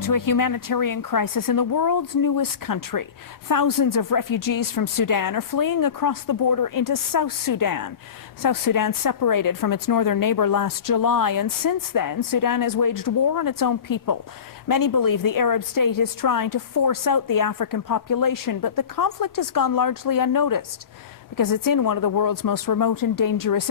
to a humanitarian crisis in the world's newest country. Thousands of refugees from Sudan are fleeing across the border into South Sudan. South Sudan separated from its northern neighbor last July, and since then, Sudan has waged war on its own people. Many believe the Arab state is trying to force out the African population, but the conflict has gone largely unnoticed because it's in one of the world's most remote and dangerous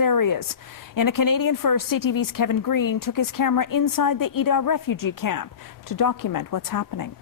areas. In a Canadian first, CTV's Kevin Green took his camera inside the Ida refugee camp to document what's happening.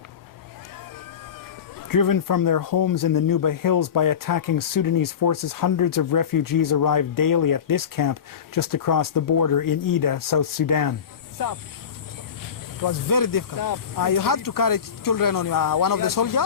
Driven from their homes in the Nuba Hills by attacking Sudanese forces, hundreds of refugees arrive daily at this camp just across the border in Ida, South Sudan. It was very difficult. You had to carry children on one of the soldier,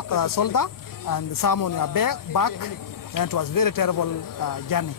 and some on your back. And it was a very terrible journey.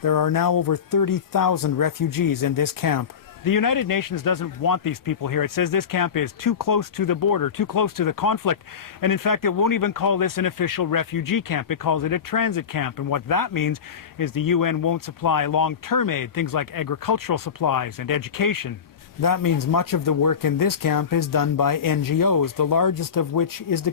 There are now over 30,000 refugees in this camp. The United Nations doesn't want these people here. It says this camp is too close to the border, too close to the conflict. And in fact, it won't even call this an official refugee camp. It calls it a transit camp. And what that means is the UN won't supply long-term aid, things like agricultural supplies and education. That means much of the work in this camp is done by NGOs, the largest of which is the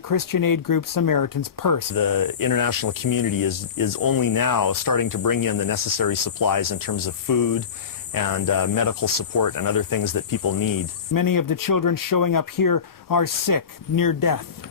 Christian aid group Samaritan's Purse. The international community is only now starting to bring in the necessary supplies in terms of food and medical support and other things that people need. Many of the children showing up here are sick, near death.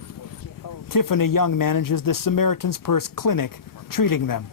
Tiffany Young manages the Samaritan's Purse clinic, treating them.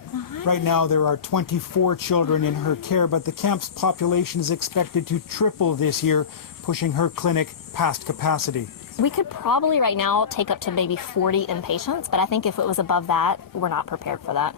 Right now there are 24 children in her care, but the camp's population is expected to triple this year, pushing her clinic past capacity. We could probably right now take up to maybe 40 inpatients, but I think if it was above that, we're not prepared for that.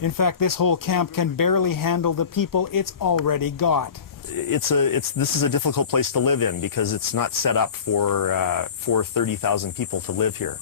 In fact, this whole camp can barely handle the people it's already got. This is a difficult place to live in because it's not set up for 30,000 people to live here.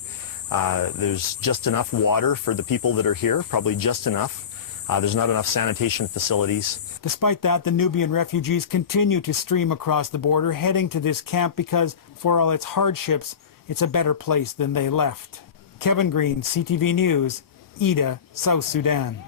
There's just enough water for the people that are here, probably just enough. There's not enough sanitation facilities. Despite that, the Nubian refugees continue to stream across the border, heading to this camp because, for all its hardships, it's a better place than they left. Kevin Green, CTV News, Ida, South Sudan.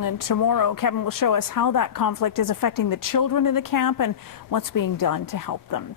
And tomorrow, Kevin will show us how that conflict is affecting the children in the camp and what's being done to help them.